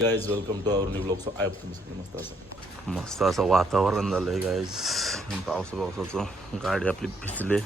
Guys welcome to our new blog. So I तुम्ही सगळं मस्त असं वातावरण झालं आहे गाईज. पावसाचं गाडी आपली भिजले.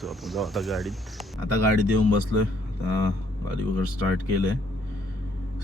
सो आपण जाऊ आता गाडीत. आता गाडीत येऊन बसलोय. आता गाडी वगैरे स्टार्ट केलं आहे.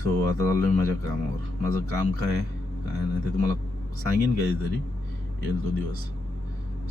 सो आता चाललो आहे माझ्या कामावर. माझं काम काय आहे काय नाही ते तुम्हाला सांगेन काहीतरी, येईल तो दिवस.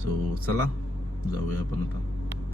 सो चला जाऊया आपण आता.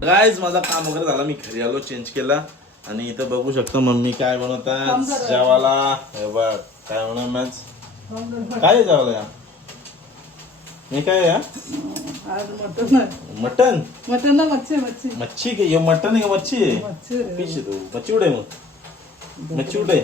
गाईज माझं काम वगैरे झालं, मी घरी आलो, चेंज केला. आणि इथं बघू शकतो मम्मी काय बनवतात जेवायला. हे बघ काय म्हणा मॅच काय जेवायला या मी काय या मटन मटन ना मच्छी मच्छी के ये मटन आहे का मच्छी आहे फिश तू मच्छी उडे मग मच्छी उडे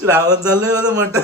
श्रावण चाललंय माझं मटन.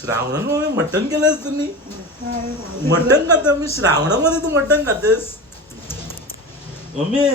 श्रावणामध्ये मटन केलंस तुम्ही. मटन खाता मी श्रावणामध्ये तू मटन खातेस मम्मी.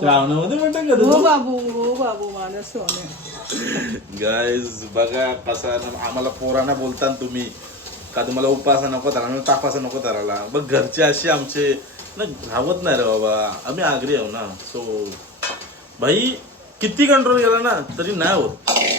श्रावणामध्ये मटन खाते बाबू माझ्या सोने. गाईज बघा कसा आम्हाला पोरांना बोलता तुम्ही का तुम्हाला उपासा नको धरायला तापासा नको धरायला. बघ घरचे असे आमचे ना धावत नाही रे बाबा. आम्ही आगरी आहो ना. सो भाई किती कंट्रोल केला ना तरी नाही होत.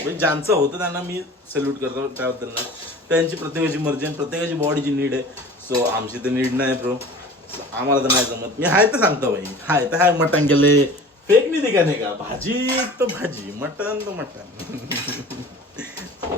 म्हणजे ज्यांचं होतं त्यांना मी सल्यूट करतो त्याबद्दल ना. त्यांची प्रत्येकाची मर्जी आणि प्रत्येकाची बॉडीची नीड आहे. सो आमची तर नीड नाही ब्रो. आम्हाला तर नाही जमत. मी हाय तर सांगतो भाई हाय तर हाय. मटण केले फेक नाही दिका नाही का. भाजी तो भाजी मटण तो मटण.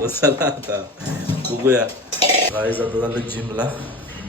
चला आता बघूया. गाईज आता झालं जिमला.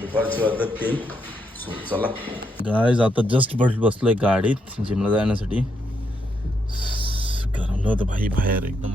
दुपारची वाजता ते. सो चला गाईज आता जस्ट बसलोय गाडीत जिमला जाण्यासाठी. गरम होतं भाई बाहेर. एकदम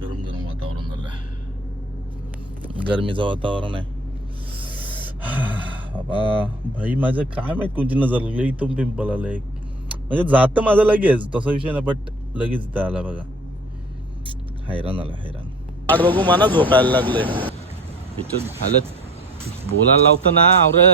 गरम गरम वातावरण झालंय. गरमीचं वातावरण आहे बाबा. भाई माझं काय माहित कोणती नजर लागली. इथून पिंपल आलंय म्हणजे जातं माझं लगेच तसा विषय ना. बट लगेच इथं आला बघा. हैराण आला हैराण. वाट बघू मला झोपायला लागलंय. तिच्यात हालत बोलायला लावतं ना. अरे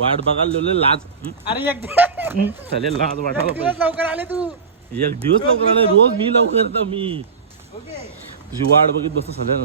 वाट बघायला लावले लाज. अरे चालेल लाज वाटायला पाहिजे. लवकर आले तू. एक दिवस लवकर आलाय. रोज मी लवकर येतो. मी तुझी वाट बघित बसतो सध्या.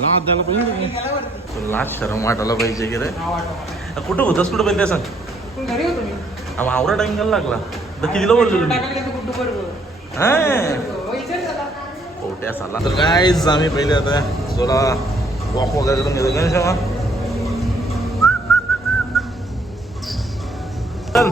लाज द्यायला पाहिजे. लाज शरम वाटायला पाहिजे की रे. कुठं होतस कुठं पाहिजे सांग. घरी होतो मी. आवरा टाइम घ्यायला लागला तर कितीला बोललो तुम्ही. पोट्या साला. तर काय आम्ही पहिले आता थोडा वॉक वगैरे करून घेतो. गणेश चल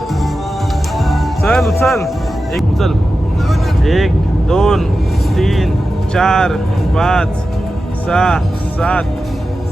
चल उचल. एक उचल. 1 2 3 4 5 6 7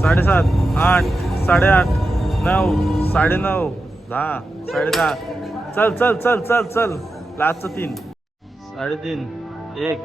7.5 8 8.5 9 9.5 10 10.5. चल चल चल चल चल. लास्टचं 3 3.5 1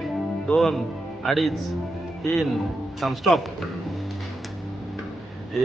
2 2.5 3 थांब स्टॉप.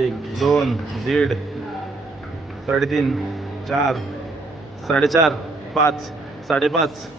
1 2 1.5 3.5 4 4.5 5 5.5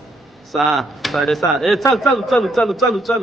6 6.5 ए चल चल चल चल चल चल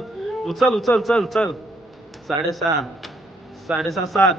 उचल उचल चल चल. 6.5 6.5 7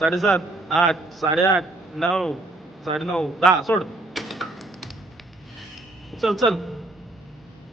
7.5 8 8.5 9 9.5 10 सोड. चल चल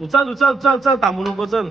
उचल उचल चल चल. थांबू नको चल.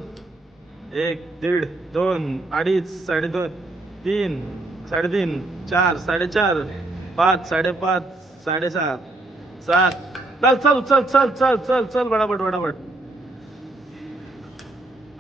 1 1.5 2 2.5 2.5 3 3.5 4 4.5 5 5.5 6.5 7 चल चल चल चल चल चल चल बडाबट बडाबट.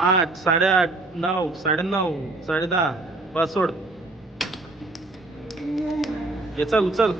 8 8.5 9 9.5 10 बस सोड. ये चल उचल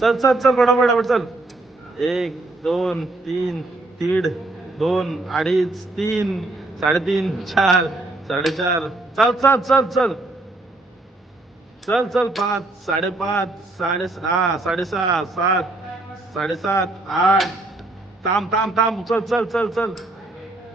चल चल चल बडाबट चल. 1 2 3 3 2 2.5 3 3.5 4 4.5 चल चल चल चल चल चल. 5 5.5 6.6 6.6 7 7.5 8 थांब थांब थांब. चल चल चल चल.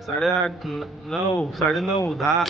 8.5 9 9.5 10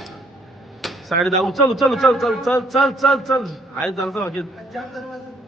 10.5 उचल उचल उचल चल चल चल चल चल. आहे चालतं बाकी.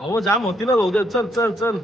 हो जाम होती ना. जाऊ चल चल चल.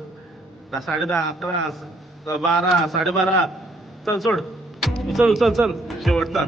10:30 11 12 12.5 चल सोड. उचल उचल चल. शेवटचा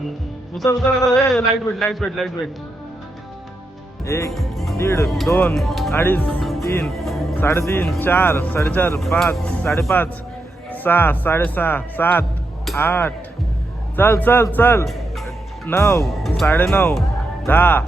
उचल उचल. Light weight light weight light weight. 1 1.5 2 2.5 3 3.5 4 4.5 5 5.5 6 6.6 7 8 चल चल चल. 9 9.5 10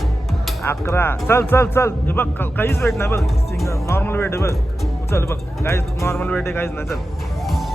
11 चल चल चल. हे बघ काहीच वेट नाही बघ. सिंगल नॉर्मल वेट आहे बघ. चल बघ काहीच नॉर्मल वेट आहे काहीच नाही चल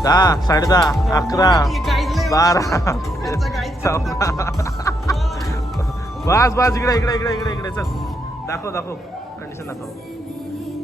10 10:30 11 12 बस बस इकडे इकडे इकडे इकडे इकडे चल दाखव दाखव कंडिशन दाखव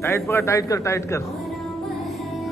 टाईट बघा टाईट कर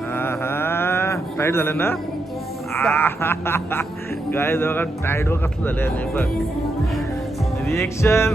हा हा टाईट झालं ना काय बघा टाईट बघ कसलं झालं नाही बघ रिएक्शन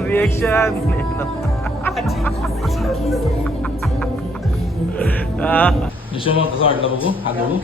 निशोमा कसं वाटलं बघू हात बघू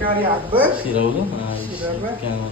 शिरवलं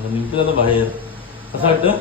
निघतो आता बाहेर कसं वाटतं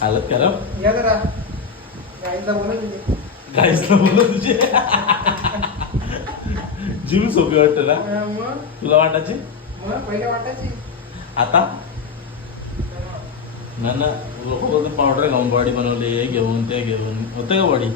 हालत खराब गाईसला बोल तुझे जीव सोपी वाटत ना तुला वाटायची आता ना लोक बोलते पावडर खाऊन बॉडी बनवली हे घेऊन ते घेऊन होतं का बॉडी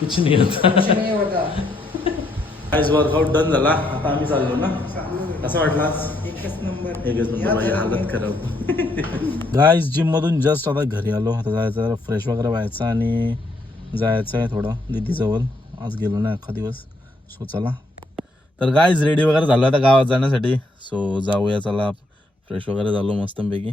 कुछ नाही होता आज वर्कआउट डन झाला आता आम्ही चाललो ना कसं वाटला एकच नंबर भाई हालत खराब गाईज जिम मधून जस्ट आता घरी आलो आता जायचं फ्रेश वगैरे व्हायचं आणि जायचं आहे थोडं दीदीजवळ आज गेलो ना अख्खा दिवस सो चला तर गाईज रेडी वगैरे झालो आता गावात जाण्यासाठी सो जाऊया चला फ्रेश वगैरे झालो मस्तपैकी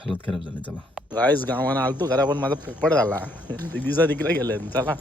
हालत खराब झाली चला गाईज गावानं आलतो घरा पण माझा पोपट झाला दीदीचा तिकडे गेलाय चला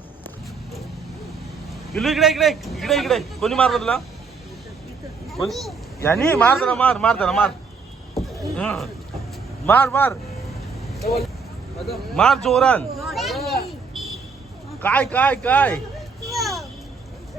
पिलू इकडे इकडे इकडे इकडे कोणी मारलं तुला कोण यानी मार त्याला मार त्याला मार मार जोरान काय काय काय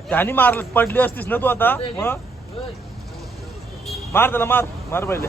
त्यानी मारलं पडली असतीस ना तू आता मग मार त्याला मार पहिले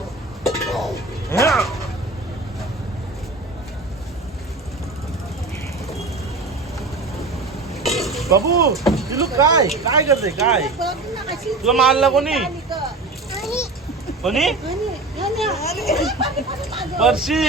बाबू पिलू काय काय करते काय तुला मारला कोणी पर्शी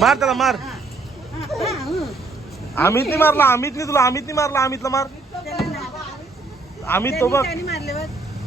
मार त्याला मार अमितने मारला अमितने मारला अमितला मार अमित तो बघ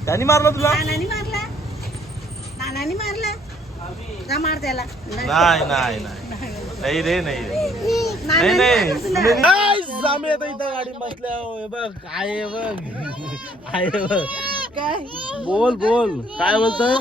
त्याने मारला तुला नाही रे आम्ही आता इथं गाडी बसल्या बघ आहे बघ बोल काय बोलतोय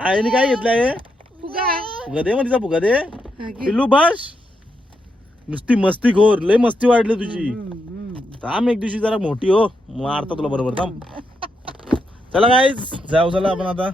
आईने काय घेतलंय फुगा दे मग तिचा फुगा दे पिल्लू बस नुसती मस्ती खोर लय मस्ती वाढली तुझी थांब एक दिवशी जरा मोठी हो मारता तुला बरोबर थांब चला गाईज जाऊ चला आपण आता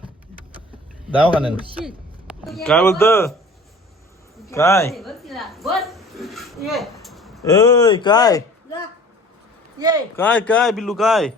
दवाखान्यात काय बोलत काय काय काय काय बिल्लू काय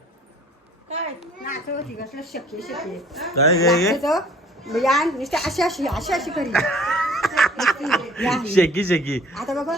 शेकी आता बघ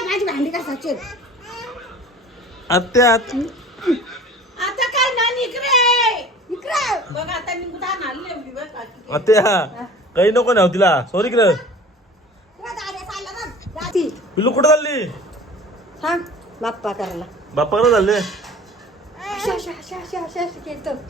माझी भांडी कसाची आत्या आता काय नानी इकडे बघ आता निघता नाली बघ आत्या काही नको नाही तिला सॉरी कर पिल्लू कुठं चालली बाप्पा करायला बाप्पा कडे चालले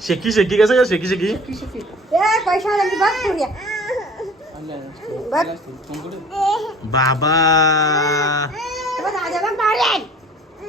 शेकी कसं का शेकी पैसा बघ बाबा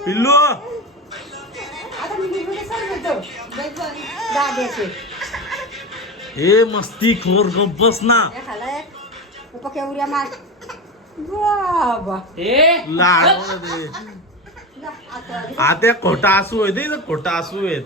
पिल्लू हे मस्ती खोर गप बस ना उड्या मार आता खोटा आसू आहे खोटा आसू आहेत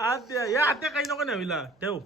आत्या या आत्या काही नको न्यावीला ठेव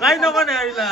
काही नको न्यावीला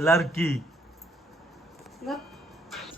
लडकी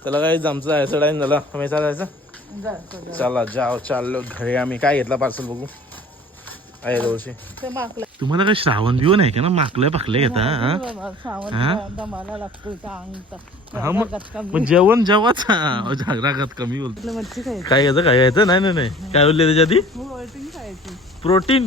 त्याला काही आमचा ऍसिड टाइम झाला आम्ही चालायचं चला जाओ चाललो घरी आम्ही काय घेतला पार्सल बघू आहे रोशी तुम्हाला काय श्रावण बिवण आहे का ना माकल्या पाकल्या घेता मग जेवण जेव्हाच रागात कमी बोलतो काय घ्यायचं नाही काय बोलले त्याच्या आधी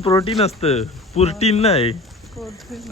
प्रोटीन असतं पुरटीन नाही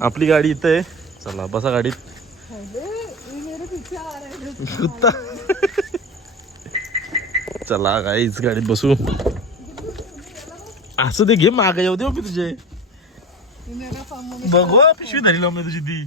आपली गाडी इथं आहे चला बसा गाडीत कुत्ता चला गाईच गाडीत बसू. असं ते घे माग येऊ दे मी तुझे बघ पिशवी धरी लाव मी तुझी ती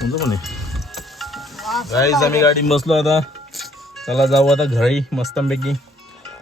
म्हणे. गाईज आम्ही गाडी बसलो आता. चला जाऊ आता घरी मस्तपैकी.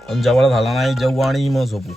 पण जेवायला झाला नाही, जेवू आणि मग झोपू.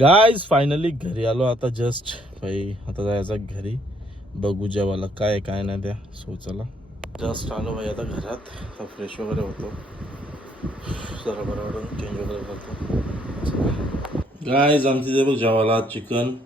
गाईज फायनली घरी आलो आता जस्ट. भाई आता जायचं घरी, बघू जेवायला काय काय नाही त्या. सो चला जस्ट आलो भाई आता घरात. फ्रेश वगैरे होतो जरा बरोबर चेंज वगैरे करतो. गाईज आमची ते बघ जेवायला चिकन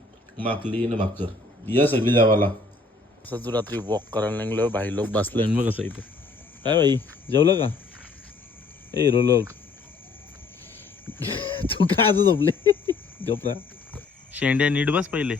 माकली आणि भाकर या सगळी जेवायला. असंच रात्री वॉक करायला निघलो. भाई लोक बसले मग कसं इथे. काय भाई जेवलं का? ए रोलोक तू काय असं झोपले गपरा. शेंड्या नीट बस पहिले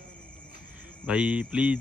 भाई प्लीज.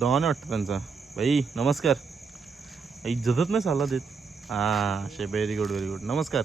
डॉन वाटतं त्यांचा. भाई नमस्कार. इज्जतच नाही साला देत. हां शे व्हेरी गुड व्हेरी गुड. नमस्कार.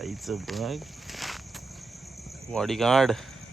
आईचं बघ बॉडीगार्ड.